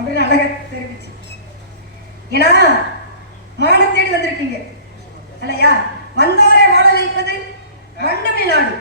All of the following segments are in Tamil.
அப்படின்னு அழகா தெரிவிச்சு. ஏன்னா மானம் தேடி வந்திருக்கீங்க இல்லையா? வந்தவரை வாழ வைப்பது வண்டமை நாடு.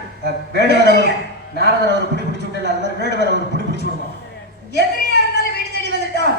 நாரதர் அவர் புடி பிடிச்சு விட்டல, அது மாதிரி வேடுவர் அவர் புடி பிடிச்சு விடணும். எதிரியா இருந்தாலும் வீடு தேடி வந்துட்டால்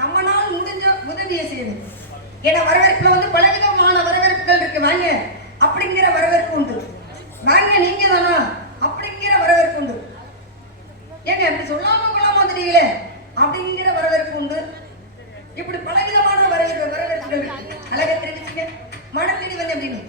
நம்ம நாள் முடிஞ்ச உதவியை செய்யணும். ஏன்னா வரவேற்புல வந்து பலவிதமான வரவேற்புகள் இருக்கு. வாங்க அப்படிங்கிற வரவேற்பு உண்டு, வாங்க நீங்க தானா அப்படிங்கிற வரவேற்பு உண்டு. ஏங்க அப்படி சொல்லாம கொள்ளாம தெரியல அப்படிங்கிற வரவேற்பு உண்டு. இப்படி பலவிதமான வரவேற்புகள் அழகா தெரிவிச்சுங்க. மனம் தேடி வந்து அப்படின்னு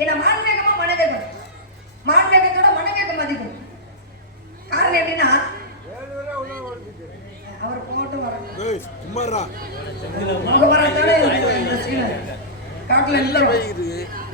ஏன்னா மான்வேகமா மனவேகம், மான்வேகத்தோட மனவேகம் அதிகம். காரணம் எப்படின்னா அவர் போட்டு வர காட்டுல இல்ல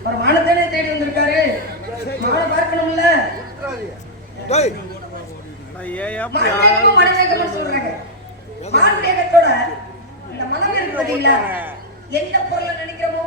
ஒரு மானத்தானே தேடி வந்திருக்காரு. மானை பார்க்கணும்ல, மனவேகம் சொல்றாங்க. மான்வேகத்தோட இந்த மனம் இருக்கு பாத்தீங்களா? எந்த பொருளை நினைக்கிறோமோ,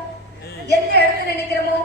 எந்த இடத்துல நினைக்கிறோமோ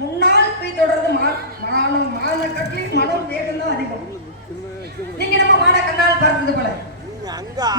முன்னால் போய் தொடர்ந்து மான கட்டி மனம் வேகம் தான் அதிகம். நீங்க நம்ம மான கண்ணால் பார்த்தது போல,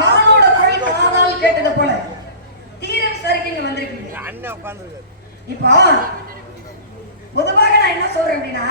மானோட குரல் காதால் கேட்டது போல தீரம் சரிக்கு வந்திருக்கீங்க. இப்போ பொதுவாக நான் என்ன சொல்றேன் அப்படின்னா,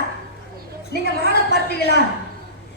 நீங்க மான பார்த்தீங்களா?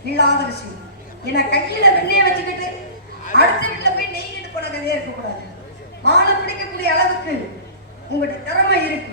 இல்லாத விஷயம். ஏன்னா கையில வெண்ணெயை வச்சுக்கிட்டு அடுத்த வீட்டுல போய் நெய்கிட்டு போன கதையே இருக்கக்கூடாது. மானை பிடிக்கக்கூடிய அளவுக்கு உங்கள்கிட்ட திறமை இருக்கு,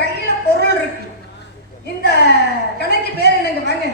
கையில பொருள் இருக்கு. இந்த கணக்கு பேர் என்னங்க? வாங்க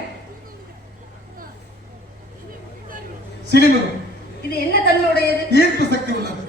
சிலிமுகம். இது என்ன தன்மையுடையது? ஈர்ப்பு சக்தி உள்ளது.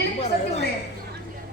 ஈர்ப்பு சக்தி உடையது.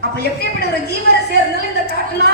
அப்ப எப்படி ஒரு ஜீவரை சேர்ந்தாலும் இந்த காட்டுனா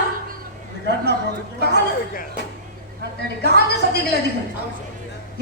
காந்த சக்திகள் அதிகம்.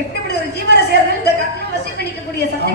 எப்படி ஒரு ஜீவரை சேர்ந்தாலும் இந்த காட்டுனா வசி பண்ணிக்கக்கூடிய சக்தி.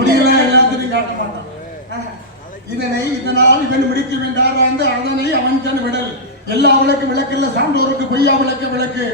இதனை இதனால் இவன் முடிக்க வேண்டாராந்து அதனை அவன் தன் விடல். எல்லா விளக்கு விளக்குல சான்றோருக்கு பொய்யா விளக்கு விளக்கு.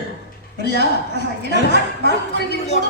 சரியா?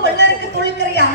வல்லருக்கு தொழிற்கரையா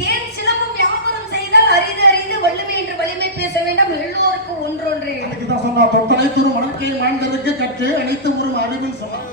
தேன் சிலம்பும் வியாபாரம் செய்தால் அரிது அரிது வள்ளுமை என்று வலிமை பேச வேண்டாம். எல்லோருக்கும் ஒன்றொன்றே. அதுக்குதான் சொன்னா தொட்டனைத்தும் மனக்கை வாழ்ந்ததற்கு கற்று அனைத்து ஒரு அறிவில் சொன்னார்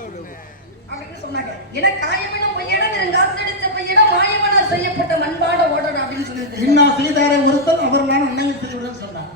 அப்படின்னு சொன்னாங்க. ஏன்னா காயமெனும் பொய்யிடம் காத்தடித்த பொய்யிடம் மாயமனார் செய்யப்பட்ட மண்பாட ஓடர் அப்படின்னு சொல்லிட்டு இன்னா செய்தாரை ஒருத்தர் அவர் நான் அன்னையை செய்யுடன் சொன்னார்.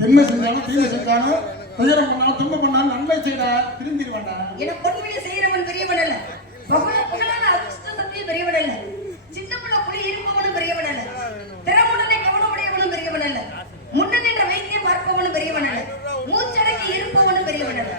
தென்மை செஞ்சாலும் தீமை செஞ்சாலும் துயரம் பண்ணாலும் துன்பம் பண்ணாலும் நன்மை செய்தா திருந்திருவாண்டா. ஏன்னா பொன்விழி செய்யறவன் பெரியவன் அல்ல, புகழான அதிர்ஷ்ட சக்தியும் பெரியவன் அல்ல, சின்ன பிள்ளை புலி இருப்பவனும் பெரியவன் அல்ல, திறமுடனே கவனமுடையவனும் பெரியவன் அல்ல, முன்ன நின்ற வைத்தியம் பார்ப்பவனும் பெரியவன் அல்ல, மூச்சடக்கி இருப்பவனும் பெரியவன் அல்ல,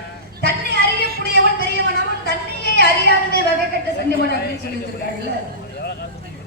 தன்னை அறியக்கூடியவன் பெரியவன் அவன், தன்னையே அறியாதவே வகை கட்ட சண்டிமன் அப்படின்னு சொல்லி வச்சிருக்காங்கல்ல.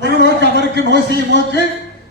ஒரு நோக்கு அவருக்கு நோய் செய்ய நோக்கு,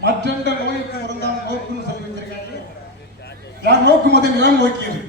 மற்றொன்ற நோய்க்கு இருந்தால் நோக்குன்னு சொல்லி வச்சிருக்காங்க. யார் நோக்கும் போது நிலம் நோக்கியது.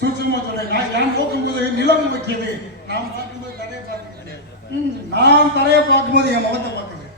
சூட்சமா சொல்றேன், யார் நோக்கும் போது நிலம் நோக்கியது. நாம் பார்க்கும்போது தரையை பார்க்க, நான் தரையை பார்க்கும்போது என் முகத்தை பார்க்குறேன்.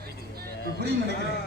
புரியும் நினைக்கிறேன்.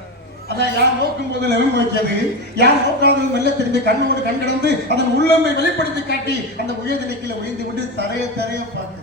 அதான் யார் நோக்கும் போது நிலம் நோக்கியது, யார் நோக்காத மெல்ல தெரிந்து கண்ணோடு கண் கடந்து அதன் உள்ளமை வெளிப்படுத்தி காட்டி அந்த உயர்நிலைக்குள்ள உயர்ந்து விட்டு தரைய தரைய பார்க்குது.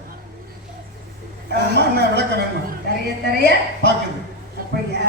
விளக்க வேணும். தரைய தரைய பார்க்குது. அப்படியா?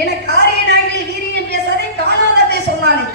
என காரிய நாய்களை வீரியம் பேசாதே, காணாத சொன்னாலே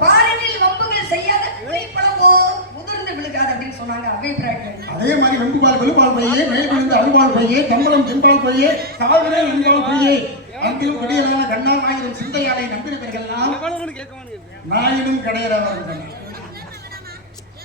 பாரினில் வம்புகள் செய்யாத உழைப்பளவோ முதிர்ந்து விழுகாது அப்படின்னு சொன்னாங்க அபிப்பிராயம். அதே மாதிரி வெம்புபால் வெளுபால் பையே, மேல் விழுந்து அழுபால் பையே, தம்பளம் தென்பால் பையே, சாவிரே என்பால் பையே, அங்கிலும் கடியலான கண்ணால் ஆயிரம் சிந்தையாலை நம்பினவர்கள் நாயினும் கிடையாது.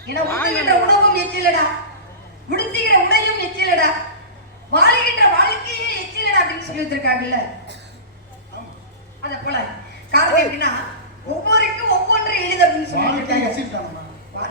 ஏன்னா உண்ணுகின்ற உணவும் எச்சிலடா, உடுத்துகிற உடையும் எச்சிலடா, வாழுகின்ற வாழ்க்கையே எச்சிலடா அப்படின்னு சொல்லி வச்சிருக்காங்கல்ல. அத போல காரணம் எப்படின்னா ஒவ்வொருக்கும் ஒவ்வொன்று எளிது அப்படின்னு சொல்லியிருக்காங்க.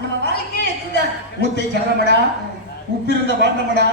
நம்ம வாழ்க்கையே எச்சுதான். ஊத்தை சரணமடா, உப்பிருந்த பாண்டமடா,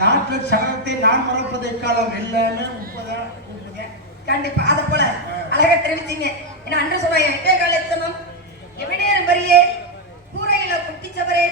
நாட்டில் சரணத்தை நான் மறப்பதை காலம் எல்லாமே உப்புதான். கண்டிப்பா அத போல அழகா தெரிவிச்சீங்க. ஏன்னா அன்று சொன்ன எட்டே கால எத்தனம் எவினேரும் வரியே, கூரையில குட்டிச்சவரே,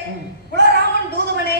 குலராமன் தூதுவனே,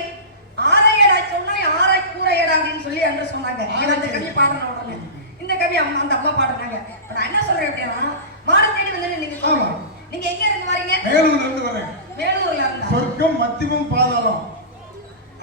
ஆரையடா சொன்னாய் ஆரை கூரையடா அப்படின்னு சொல்லி அன்று சொன்னாங்க. அந்த கவி பாடன உடனே இந்த கவி அந்த அம்மா பாடுறாங்க. நான் என்ன சொல்றேன் அப்படின்னா, மாட தேடி வந்து நீங்க சொல்லுங்க. நீங்க எங்க இருந்து வரீங்க? மேலூர்ல இருந்து வரேன். மேலூர்ல இருந்தா சொர்க்கம் மத்தியமும் பாதாளம்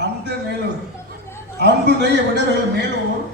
அந்த மேலூர். அன்புடைய விடர்கள் மேலூர்,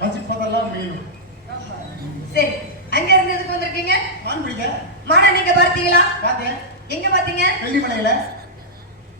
வசிப்பதெல்லாம் மேலூர். சரி, அங்க இருந்து எதுக்கு வந்திருக்கீங்க? மான் பிடிக்க. மானை நீங்க பார்த்தீங்களா? பார்த்தேன். எங்க பார்த்தீங்க? வெள்ளிமலையில.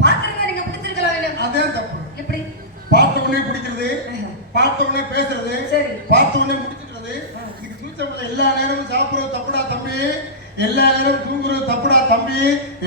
பாத்துறத நீங்க பிடிச்சிருக்கலாம் வேணும். அதே தப்பு. எப்படி? பார்த்த உடனே பிடிக்கிறது, பார்த்த உடனே பேசுறது, சரி, பார்த்த உடனே முடிச்சிடுறது, இதுக்கு சூச்சமில்லை. எல்லா நேரமும் சாப்பிடுறது தப்புடா தம்பி, எல்லா நேரமும் தூங்குறது தப்புடா தம்பி,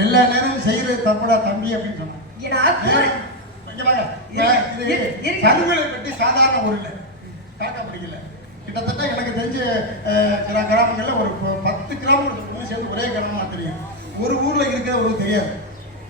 எல்லா நேரமும் செய்யறது தப்புடா தம்பி அப்படின்னு சொன்னாங்க. கருவிகளை பற்றி சாதாரண ஒரு இல்லை, காக்கா பிடிக்கல. கிட்டத்தட்ட எனக்கு தெரிஞ்ச கிராமங்கள்ல ஒரு 10 கிராமங்கள் சேர்ந்து ஒரே கிராமமா தெரியும். ஒரு ஊர்ல இருக்கிற ஒரு தெரியாது.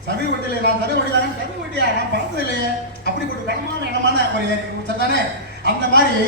சரி வட்டியில் நான் தரு வட்டி தானே, சரி வட்டியா நான் பார்த்தது இல்லையே, அப்படி ஒரு கனமான இடமான ஒரு தானே. அந்த மாதிரி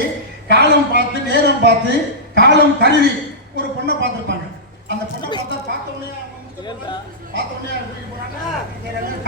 காலம் பார்த்து நேரம் பார்த்து காலம் கருதி ஒரு பொண்ணை பார்த்துருப்பாங்க. அந்த பொண்ணை பார்த்தா பார்த்தோன்னே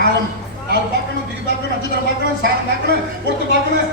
காலம் நாலு பார்க்கணும், திரி பார்க்கணும், நட்சத்திரம் பார்க்கணும், சாரம் பார்க்கணும், பொறுத்து பார்க்கணும்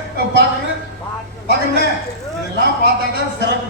இதெல்லாம் பார்த்தாதான் சிறப்பு.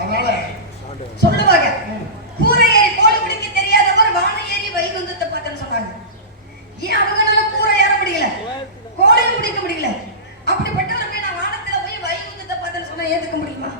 அதனால சொல்லுவாங்க, கூரை ஏறி கோழி பிடிக்க தெரியாதவர் வான ஏறி வைகுந்தத்தை பார்த்தேன்னு சொன்னாங்க. ஏன் அவங்களால கூரை ஏற முடியல, கோழியும் பிடிக்க முடியல, அப்படிப்பட்டவர்கள் நான் வானத்துல போய் வைகுந்தத்தை பார்த்தேன்னு சொன்னா ஏத்துக்க முடியுமா?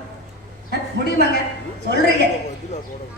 முடியுமாங்க? சொல்றீங்க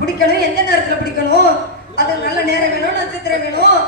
பிடிக்கணும், எந்த நேரத்துல பிடிக்கணும், அது நல்ல நேரம் வேணும், நட்சத்திரம் வேணும்,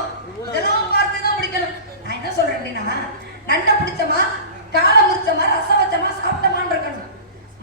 இதெல்லாம் பார்த்துதான் பிடிக்கணும். நான் என்ன சொல்றேன் அப்படின்னா, நண்டை பிடிச்சமா, காலை முடிச்சமா, ரசம் வச்சமா, சாப்பிட்டமான்னு இருக்கணும்.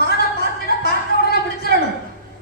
மானம் பார்த்தேன்னா பார்த்த உடனே பிடிச்சிடணும்.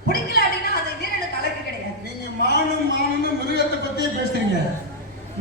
பிடிக்கல அப்படின்னா அது வீரனுக்கு அழகு கிடையாது. நீங்க மானம்னு மிருகத்தை பத்தியே பேசுறீங்க.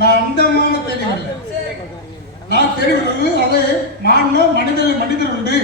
நான் அந்த மான தேடி வரல. நான் தேடி வருவது அது மானம். மனிதர்கள் உண்டு,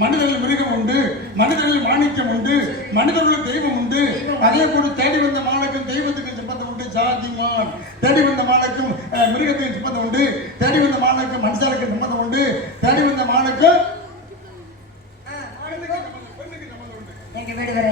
மனிதர்கள் மிருகம் உண்டு, மனிதர்கள் மாணிக்கம் உண்டு, மனிதர்கள் தெய்வம் உண்டு. அதே போல தேடி வந்த மானுக்கும் தெய்வத்துக்கும் சம்பந்தம் உண்டு. ஜாதி மான் தேடி வந்த மானுக்கும் மிருகத்துக்கு சம்பந்தம் உண்டு. தேடி வந்த மானுக்கும் மனுஷாளுக்கு சம்பந்தம் உண்டு. தேடி வந்த மானுக்கும் எங்க வீடு வர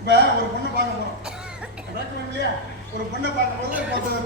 இப்ப ஒரு பொண்ணை பார்க்க போறோம் இல்லையா? ஒரு பொண்ணை பார்க்கும்போது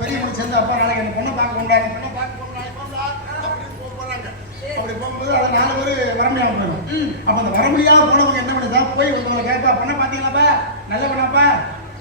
பெரிய பொண்ணு சேர்ந்து அப்பா நாளைக்கு அந்த பொண்ணை பார்க்க கொண்டாங்க, பொண்ணை பார்க்க போறாங்க. அப்படி போகும்போது அதை 4 பேர் வர முடியாம போயிடும். அப்ப அந்த வர முடியாம போனவங்க என்ன பண்ணுதான், போய் ஒருத்தவங்க கேட்பா, பொண்ணை பார்த்தீங்களாப்பா, நல்ல பொண்ணாப்பா,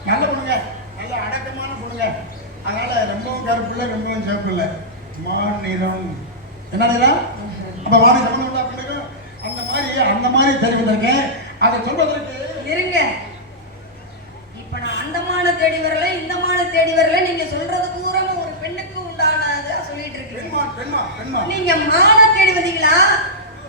நல்ல பொண்ணுங்க, நல்ல அடக்கமான பொண்ணுங்க, அதனால ரொம்பவும் கருப்பு இல்லை, ரொம்பவும் சிவப்பு இல்லை, மாநிலம் என்ன நிறம், அப்ப வாடி சம்பந்தம் உண்டா பொண்ணுங்க. அந்த மாதிரி தெரிய வந்திருக்கேன். அதை சொல்வதற்கு இருங்க. இப்ப நான் அந்த மான தேடி வரல, இந்த மான தேடி வரல, நீங்க சொல்றது பூரா ஒரு பெண்ணுக்கு உண்டானதா சொல்லிட்டு இருக்கீங்க. நீங்க மான தேடி வந்தீங்களா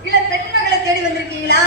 இல்ல பெண்மகளை தேடி வந்திருக்கீங்களா?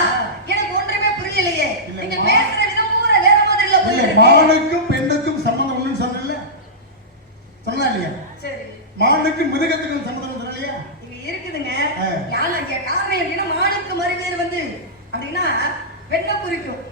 எனக்கு ஒன்றுமே புரியலையே. நீங்க பேசுற விதம் பூரா வேற மாதிரி இல்ல. புரியல. மானுக்கும் பெண்ணுக்கும் சம்பந்தம் ஒண்ணுன்னு சொன்னல, சொன்னா இல்லையா? சரி. மானுக்கும் மிருகத்துக்கும் சம்பந்தம் சொன்னலையா? இங்க இருக்குதுங்க. யானை காரணம் எப்படின்னா, மானுக்கு மறுபேர் வந்து அப்படின்னா பெண்ணை குறிக்கும்,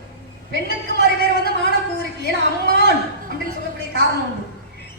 பெண்ணுக்கு மறுபேர் வந்து மான குறிக்கும். ஏன்னா அம்மான் அப்படின்னு சொல்லக்கூடிய காரணம் உண்டு.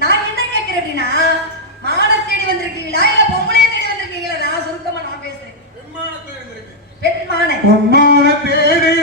நான் என்ன கேட்கிறேன் அப்படின்னா, மான தேடி வந்திருக்கீங்களா இல்ல பொம்பளைய தேடி வந்திருக்கீங்களா? நான் சுருக்கமா நான் பேசுறேன். பெண்மான தேடி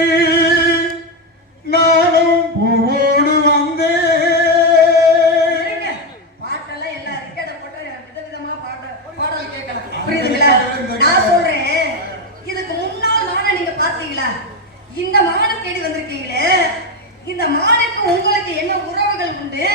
நானும் பூவோடு வந்தேன். பாட்டெல்லாம் எல்லாம் இருக்கு, அதை போட்டு விதவிதமா பாடல் கேட்கலாம். புரியுதுங்களா? நான் சொல்றேன், இதுக்கு முன்னால் மான நீங்க பாத்தீங்களா? இந்த மான தேடி வந்திருக்கீங்களே, இந்த மானுக்கு உங்களுக்கு என்ன உறவுகள் உண்டு?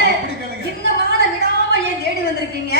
இந்த மான விடாம ஏன் தேடி வந்திருக்கீங்க?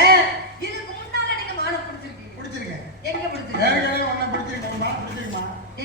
இதுக்கு முன்னால நீங்க மான பிடிச்சிருக்கீங்க. எங்க பிடிச்சிருக்கீங்க?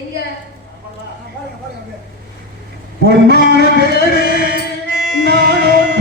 எங்க? பொன்மான தேடி நானும்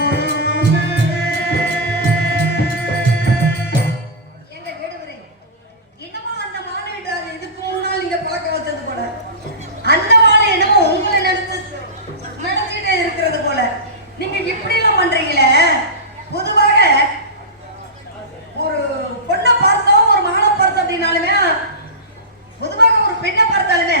பெண்ணை பார்த்தாலுமே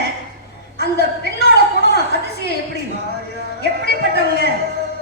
அந்த பெண்ணோட குணம் அதிசயம் எப்படிப்பட்டவங்க,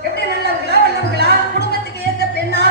எப்படி நல்லவங்களா வல்லவங்களா, குடும்பத்துக்கு ஏற்ற பெண்ணா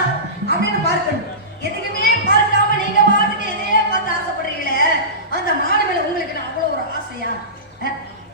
அப்படின்னு பார்க்கணும். எதுக்குமே பார்க்காம நீங்க பாட்டுக்கு எதையே பார்த்து ஆசைப்படுறீங்களே, அந்த மானை மேல உங்களுக்கு அவ்வளவு ஒரு ஆசையா?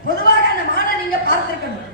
பொதுவாக அந்த மானை நீங்க பார்த்திருக்கணும்,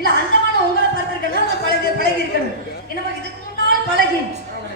இல்ல அந்த மானை உங்களை பார்த்திருக்கணும், அந்த பழகி இருக்கணும். நமக்கு இதுக்கு முன்னால் பழகி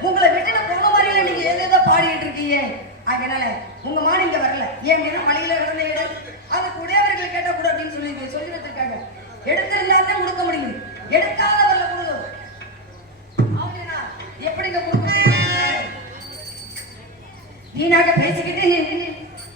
உங்களை விட்டு போன மாதிரியில நீங்க ஏதேதோ பாடிட்டு இருக்கீங்க. அதனால உங்க மான் இங்க வரல. ஏன் மலையில கிடந்த இடம் அதுக்கு உடையவர்கள் கேட்ட கூட அப்படின்னு சொல்லி வச்சிருக்காங்க. எடுத்திருந்தாதான் கொடுக்க முடியும், எடுக்காதவர்ல கொடுக்கும். அப்படின்னா எப்படிங்க கொடுக்க? வீணாக பேசிக்கிட்டு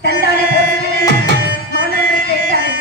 தந்தானே போட்டுக்கிட்டு மாணவர்களை கேட்டாங்க.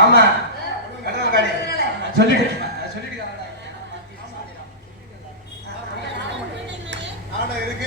ஆமா சொல்லிட்டு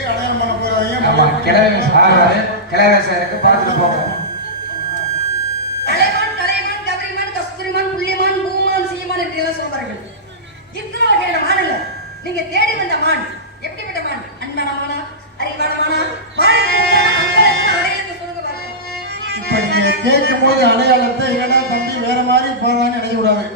அடையாளம் பண்ண போறாங்க. ஆமா கிளவே சாருக்கு பார்த்துட்டு போவோம். கலைமான் கபரிமான் கஸ்தூரிமான் புள்ளிமான் பூமான் சீமான் இப்படி எல்லாம் சொல்றார்கள். இத்தனை வகையான மான் இல்ல, நீங்க தேடி வந்த மான் எப்படிப்பட்ட மான்? அன்பான மானா, அறிவான மானா, இப்ப நீங்க கேட்கும் போது அடையாளத்தை ஏன்னா தம்பி வேற மாதிரி போறான்னு நினைக்க கூடாது.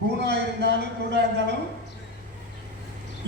கூணா இருந்தாலும் கூடா இருந்தாலும்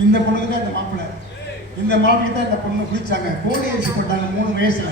இந்த பொண்ணுக்கு தான் இந்த மாப்பிள்ளை, இந்த மாப்பிள்ளை தான் இந்த பொண்ணு பிடிச்சாங்க. கோடி அரிசி போட்டாங்க 3 வயசுல.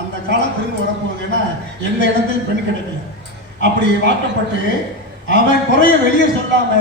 அந்த காலம் திரும்ப வரப்போகுது. ஏன்னா எந்த இடத்தையும் பெண் கிடைக்கல. அப்படி வாக்கப்பட்டு அவன் குறைய வெளியே சொல்லாம,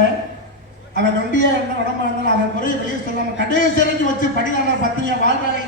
அவன் நொண்டியா இருந்தா உடம்பா இருந்தாலும் அவன் குறைய வெளியே சொல்லாம கடைசி வரைக்கும் வச்சு படிக்கான பத்தியா வாழ்றாங்க.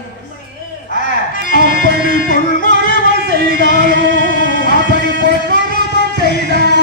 அப்படி பொன்முறைவன் செய்தாலும், அப்படி பொன்முறைவன் செய்தாலும்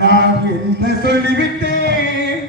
நான் என்ன சொல்லிவிட்டேன்,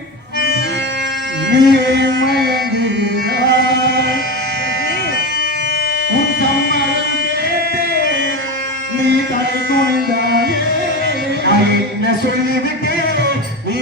நீ மயங்குகிறாய். உன் சம்மதம் கேட்டேன், நீ தலை குனிந்தாயே. நான் என்ன சொல்லிவிட்டேன், நீ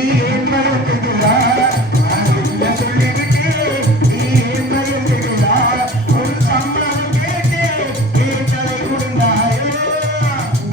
மயங்குகிறாய். நான் என்ன சொல்லிவிட்டேன், நீ மயங்குகிறாய். உன் சம்மதம் கேட்டேன், நீ தலை குனிந்தாயே.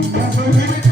என்ன சொல்லிவிட்டேன்.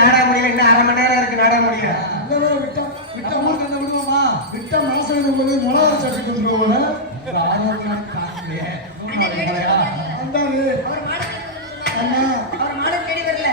நாடக முடியல, இன்னும் 1/2 மணி நேரம் இருக்கு நாடக முடியல. விட்ட மாசம் மிளகா சட்டி கொடுத்துருவோம். அவர் மாடம் தேடி வரல.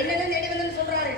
என்னன்னு தேடி வந்து சொல்றாரு.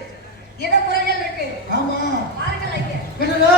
ஏதோ குறைகள் இருக்கு. ஆமா பாருங்கள் ஐயா. ஹலோ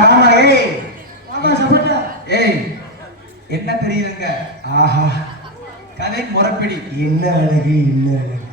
ஆமா. ஏய் என்ன தெரியுதுங்க? ஆஹா, கதை முறப்படி. என்ன அழகு, என்ன அழகு.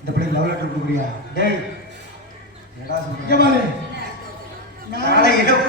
இந்த பிள்ளை லவ் லெட்டர் கொடுக்குறியா? டேய் என்னடா சொல்ற? நாளை இரவு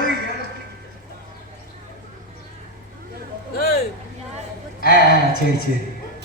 சரி சரி.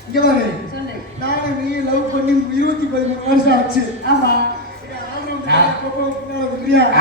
இங்க பாரு, நானும் நீ லவ் பண்ணி 13 வருஷம் ஆச்சு. ஆமா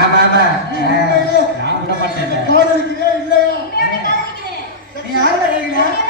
ஆமா ஆமா. நான் விட மாட்டேன். காதலிக்கிறியா இல்லையா? நீ யாரை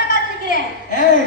காதலிக்கிற? ஏய்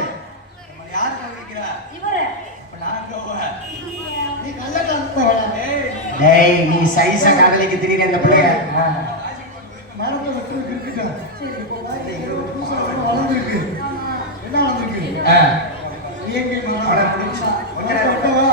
நம்ம யாரை காதலிக்கிறா? இவரே. அப்ப நான் லவ். நீ கள்ள காதலிக்கிறா? ஏய் டேய் நீ சைஸா காதலிக்கு திடீர்னு இந்த பிள்ளைய மரத்தை வெட்டுறதுக்கு இருக்கட்டும். இப்போ பாரு, இங்க ஒரு புதுசா ஒண்ணு வளர்ந்திருக்கு. என்ன வளர்ந்திருக்கு? இயற்கை மரம். மரத்தை வெட்டவா?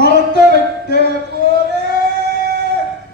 மரத்தை வெட்ட போலே.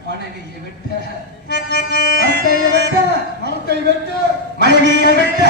மனைவியை வெட்ட மரத்தை வெட்ட மரத்தை வெட்ட மனைவியை வெட்ட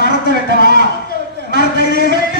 மரத்தை வெட்டவா மரத்தை வெட்ட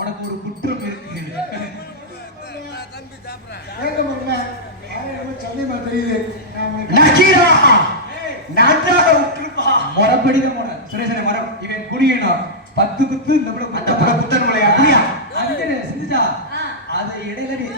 உனக்கு ஒரு குற்றம் இருக்கு ஏங்க மரும, ஆயிரம் சந்தேகமா தெரியுது. நான் உனக்கு நக்கீரா நாட்டாக விட்டுருப்பா முறப்படித முறை சுரேசனை மரம் இவன் குடியணும் 10 குத்து இந்த கூட அந்த புற குத்தன் மலையா அப்படியா அந்த செஞ்சுட்டா அது இடையில நீ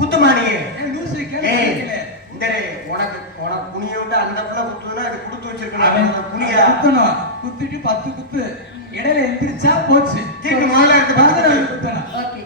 குத்துமானியே லூசு கேளு இந்த உனக்கு குனிய விட்டு அந்த புள்ள குத்துனா அது குடுத்து வச்சிருக்கணும் அந்த குனியா குத்தணும் குத்திட்டு 10 குத்து இடையில எந்திரிச்சா போச்சு திருப்பி முதல்ல எடுத்து பாத்து குத்தணும் ஓகே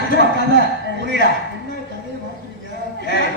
குத்துமா கதை குனிடா என்ன கதையை மாத்துறீங்க? ஏய்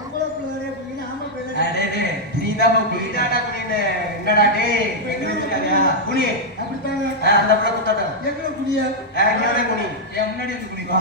ஆம்பளை பிள்ளையே புரியுது, ஆம்பளை பிள்ளை அடே டேய் நீதாமா குனிடாடா குனினே என்னடா டேய் எங்க வச்சிருக்காயா குனி அப்படித்தாங்க. அந்த புள்ள குத்தட்டும் எங்களை புரிய இங்கவே குனி ஏன் முன்னாடி வந்து குனி வா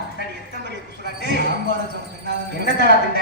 அத்தடி எத்தமரி குசுடா டேய் சாம்பார சொன்னா என்ன தடா தின்ன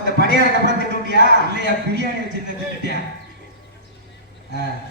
இந்த பணியாரக்கு அப்புறம் தின்னுட்டியா இல்லையா பிரியாணி வச்சிருந்த தின்னுட்டியா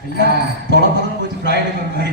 இல்ல தொலைபரன்னு போச்சு பிராய்டு மாதிரி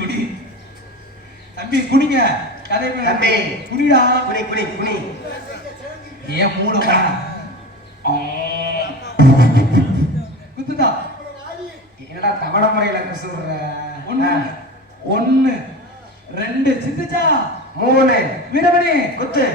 குடி தம்பி குடிங்க கதை தம்பி குடிடா குடி குடி குடி ஏன் மூலமா குத்துதா என்னடா தவள முறையில சொல்ற 1 2 சிந்துச்சா 3 வீரமணி குத்து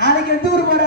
நாளைக்கு எந்த ஊர் போற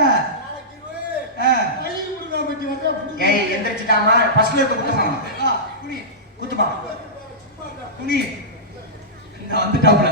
ஏய் எந்திரிச்சிட்டாமா ஃபர்ஸ்ட்ல இருந்து குத்துமா குனி குத்துமா குனி நான் வந்துட்டாப்ல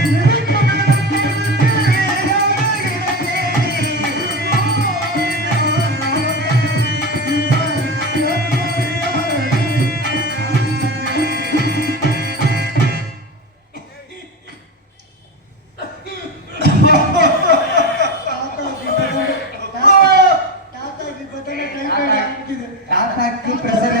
தாத்தாக்கு பிரச்சனை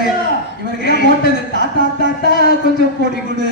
இவருக்கு தான் போட்டது தாத்தா தாத்தா கொஞ்சம் பொடி கொடு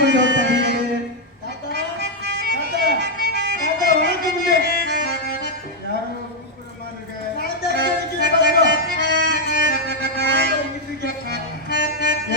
கொஞ்சம் தண்ணி எடு.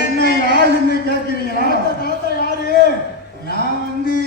என்ன யாருன்னு கேட்கிறீங்களா? யாரு? நான் வந்து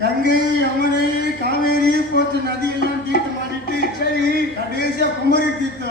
கங்கை யமுனை காவேரி போற்று நதியெல்லாம் தீர்த்து மாறிட்டு சரி கடைசியா குமரி தீர்த்து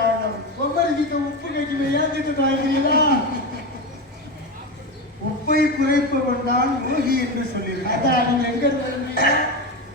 குமரி தீர்த்த உப்பு கைக்கு ஏன் தீர்த்து வாங்கிறீங்களா? உப்பை குறைப்பவன் தான் யோகி என்று சொல்லியிருக்கேன். நீங்க எங்க இருந்து வரீங்க?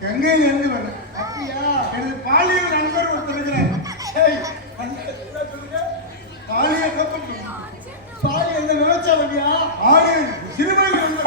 கங்கையில இருந்து வரேன். அப்படியா? எனது பாலியல் நண்பர் ஒருத்தர் இருக்கிறார். சரி, பாலியல் பாலியல் விவசாயியா பாலியல் சிறுமையில்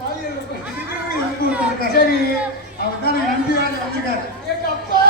பாலியல் சரி அவர் தான் நம்பியாக வந்திருக்காரு. எங்க அப்பா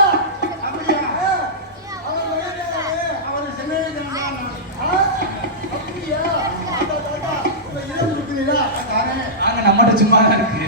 அப்படியா? அவர் சென்னை அப்படியா? நாங்க நம்மகிட்ட சும்மா தான் இருக்கு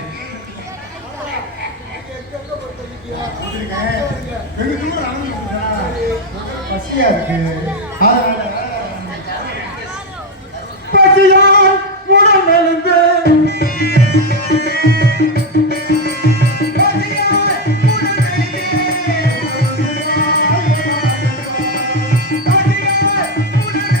பசியா இருக்கு. அதனால பசியால் உடம்பெழுந்து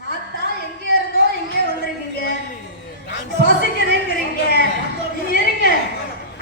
தாத்தா எங்க இருந்தோ இங்கே வந்திருக்கீங்க. பசிக்கிறேங்கிறீங்க. நீங்க இருங்க.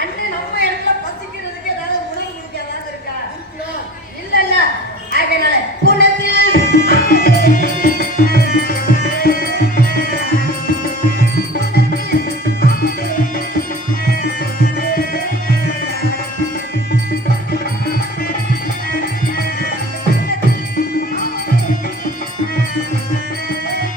அண்ணே நம்ம இடத்துல பசிக்கிறதுக்கு ஏதாவது உணவு இருக்கு ஏதாவது இருக்கா? இல்ல இல்ல. அதனால புனத்தில்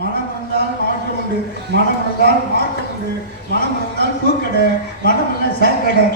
மனம் வந்தால் மாற்றம் உண்டு, மனம் வந்தால் மாற்றம் உண்டு, மனம் வந்தால் பூக்கடை, மனம் வந்தால் சாக்கடை.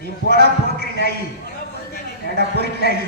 நீ போடா போக்கிரி நாயி, ஏண்டா பொறுக்கி நாயி.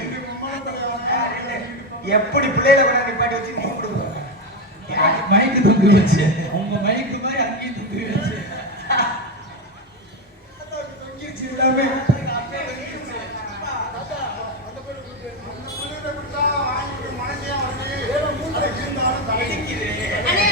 எப்படி பிள்ளைகளை கூட நிப்பாட்டி வச்சு நீ கொடுக்குற மைக்கு தொங்கு வச்சு உங்க மைக்கு மாதிரி அங்கேயும் தொங்கு வச்சு தொங்கிருச்சு எல்லாமே. அண்ணே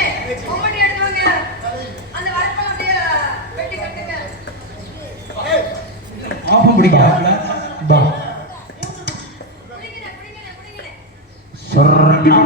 கொம்பட்டி எடுத்துவாங்க. அந்த வரப்பெல்லாம் அப்படியே வெட்டி கட்டுங்க. ஆஃபம் பிடிக்கிறாங்களா பா பிடிங்கண்ணே, பிடிங்கண்ணே, பிடிங்கண்ணே. சொர்ணா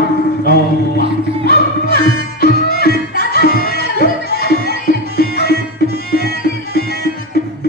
நோமா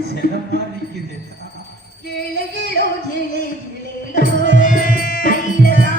செல்லமா நிக்குது. கிளி கிளோ, கிளி கிளிலோ, கைலலா,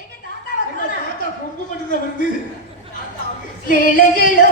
எங்க தாத்தாவை காணோம். தாத்தா கொம்பு மட்டும்தான் வருது. கிளி கிளோ,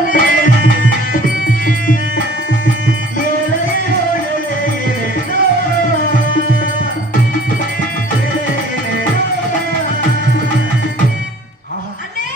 அண்ணே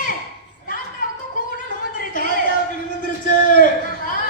தாத்தாவுக்கு கூவணும் நோந்திருக்கு. தாத்தாவுக்கு நிமிர்ந்துருச்சு. ஆஹா.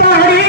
தாடி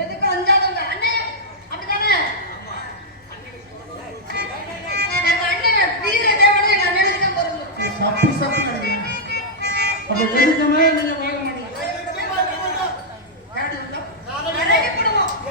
எதுக்கும் அஞ்சாதவங்க அண்ணே அப்படிதானே எங்க அண்ணன் வீர தேவனே எங்க அண்ணனுக்கு தான் பொருந்தும். சப்பு சப்பு நடக்குது. அப்ப எதுக்குமே நீங்க வாங்க மாட்டீங்க.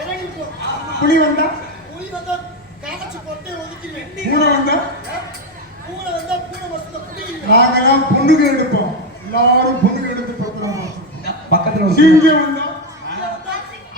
இறங்கி போடுவோம். புலி வந்தா புலி வந்தா காய்ச்சி போட்டு ஒதுக்கிடுவேன். பூனை வந்தா பூனை வந்தா பூனை மசத்தை புடிக்கிடுவேன். நாங்கெல்லாம் பொண்ணுக்கு எடுப்போம். எல்லாரும் பொண்ணுக்கு எடுத்து பத்திரமா. பக்கத்துல ஒரு சிங்கம் வந்தா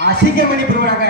அசிங்கம் பண்ணி போடுவாங்க.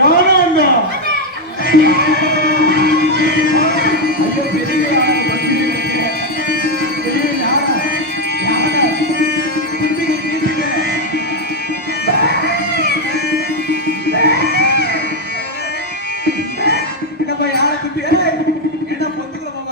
யானை வந்தா ஐயோ, பெரிய யானை, பெரிய யானை, யானை. குட்டிக்கு தீர்த்துக்க. என்னப்பா யானை குட்டி? ஏய், என்ன பொந்துக்குள்ள போக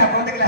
நான் பொந்துக்கல.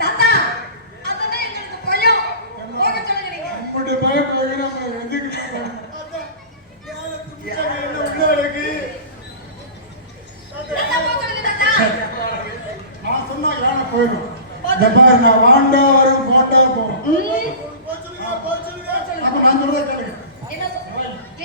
தாத்தா அதான் எங்களுக்கு பயம். போக சொல்லுங்க நீங்க. இப்படி பயப்படுங்க நம்ம எதுக்கு அதான் யானை தும்பிச்சாங்க என்ன உள்ள இருக்கு. தாத்தா போக சொல்லுங்க தாத்தா. நான் சொன்னா யானை போயிடும். இந்த பாரு நான் வாண்டா வரும் போட்டா போறோம். போச்சுருங்க. அப்ப நான் சொல்றத கேளுங்க.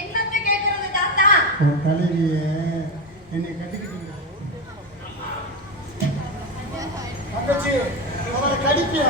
என்னத்தை கேட்கறது தாத்தா? உன் தலைவிய என்னை கட்டிக்கிட்டு தங்கச்சி அவளை கடிப்பியா?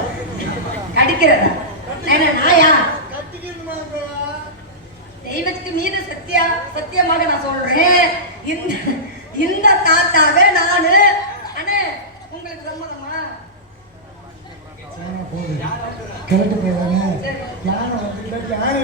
அடிக்கிறதா? என்ன நாயா? கட்டிக்கணுமா? தெய்வத்துக்கு மீது சத்தியமாக நான் சொல்றேன். இந்த தாத்தாவை நானு அண்ணே உங்களுக்கு சம்மதமா? கிழட்டு போயிடாங்க. யானை வந்து யானை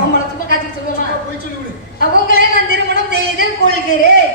ஆமா சும்மா காட்சி சொல்லுமா? போய் சொல்லி விடு. அவங்களே நான் திருமணம் செய்து கொள்கிறேன்.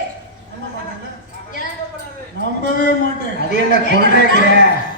நம்பவே மாட்டேன். அது என்ன கொள்றேங்கிற?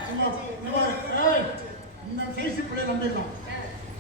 சும்மா இந்த பாரு, ஏய், இந்த சைஸ் பிள்ளை நம்பிடலாம்.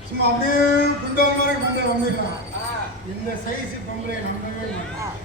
சும்மா அப்படியே குண்டா மாதிரி கொண்டு வந்துடலாம். இந்த சைஸ் பொம்பளை நம்பவே மாட்டேன்.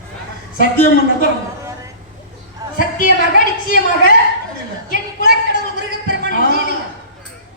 சத்தியம் பண்ணதான் சத்தியமாக நிச்சயமாக என் குலக்கடவுள் முருகப்பெருமான் மீது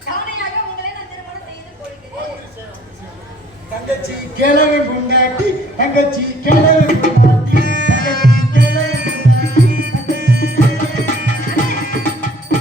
கவனையாக உங்களை நான் திருமணம் செய்து கொள்கிறேன். தங்கச்சி கிழவன் கொண்டாட்டி, தங்கச்சி கிழவன் கொண்டாட்டி, தங்கச்சி கிழவன் கொண்டாட்டி,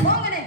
போங்கண்ணே.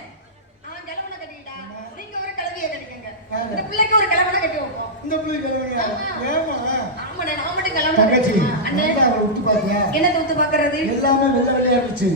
நான் கிழவனை கட்டிக்கிட்டா நீங்க ஒரு கிழவியை கட்டிக்கங்க. இந்த பிள்ளைக்கு ஒரு கிழவனை கட்டி வைப்போம். இந்த பிள்ளை கிழவனியா? ஏமா? ஆமாண்ணே நான் மட்டும் கிழவனை தங்கச்சி கட்டிக்கிறேன். அண்ணே நல்லா அவளை விட்டு பாத்தியா? என்ன தூத்து பாக்குறது? எல்லாமே வெள்ளை வெள்ளையா இருந்துச்சு.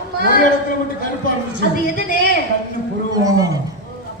ஆமா ஒரு இடத்துல மட்டும் கருப்பா இருந்துச்சு. அது எதுனே? கண்ணு புருவம்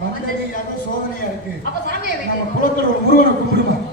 வந்தது யாரோ சோதனையா இருக்கு. அப்ப சாமியை நம்ம வைக்கணும். குலக்கட ஒரு முருகனை கும்பிடுவோம்.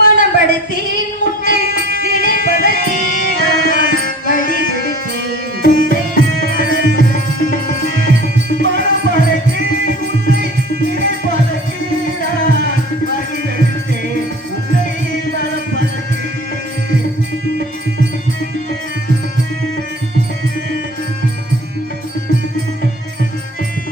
மனப்படுத்தி முன்னை நினைப்பதற்கு நான் வழி விடுத்தேன். மனமடக்கி உன்னை நினைப்பதற்கு நான் வழிவெடுத்தேன். உன்னை மனப்பதற்கு.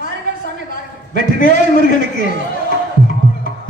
பாருங்கள் சாமி பாருங்கள். வெற்றிவேல் முருகனுக்கு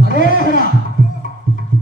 அரோகரா.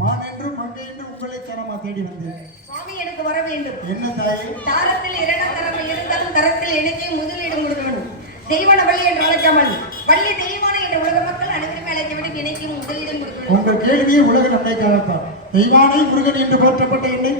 மான் என்று மங்கை என்று உங்களை தரமா தேடி வந்தேன். சுவாமி எனக்கு வர வேண்டும். என்ன தாயே? தாரத்தில் இரண்டாம் தரம் இருந்தாலும் தரத்தில் எனக்கே முதலிடம் கொடுக்க வேண்டும். தெய்வான வள்ளி என்று அழைக்காமல் வள்ளி தெய்வான என்ற உலக மக்கள் அனைவருமே அழைக்க வேண்டும். எனக்கே முதலிடம் கொடுக்க வேண்டும். உங்கள் கேள்வியை உலக நம்மை காலத்தான். தெய்வானை முருகன் என்று போற்றப்பட்ட என்னை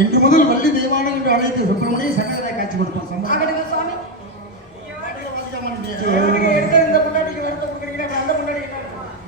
இன்று முதல் வள்ளி தெய்வானை என்று அழைத்து சுப்பிரமணிய சங்கரனை காட்சி கொடுப்பான். சம்பா ஆகட்டும் சுவாமி.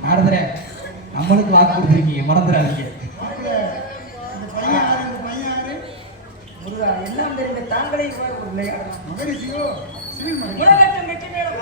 நாரதரே நம்மளுக்கு வாக்கு கொடுத்துருக்கீங்க, மறந்துடாதீங்க. எல்லாம் தெரிந்த தாங்களே இவ்வாறு ஒரு விளையாடலாம். மகரிஷியோ சிவில் மகரிஷி. உலகத்தின் வெற்றி நேரம்.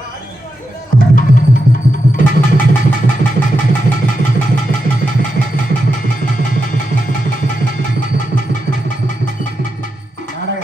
நாடக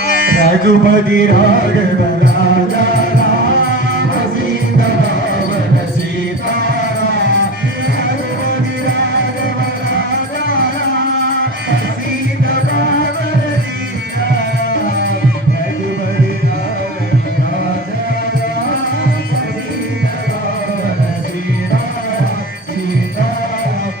ரகுபதி ராகவ ராஜா ராம சீதா ராவண சீதாராம் ரகுபதி ராகவ ராஜா ராம சீதா ராவண சீதாராம் ரகுபதி ராகவ ராஜா ராம சீதா ராவண சீதாராம் சீதாராம்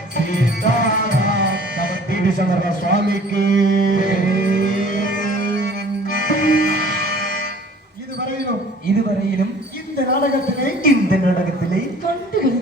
சீதாராம் நம்ம டிடி சங்கர சுவாமிக்கு இதுவரையிலும் இந்த நாடகத்திலே கண்டுகளித்த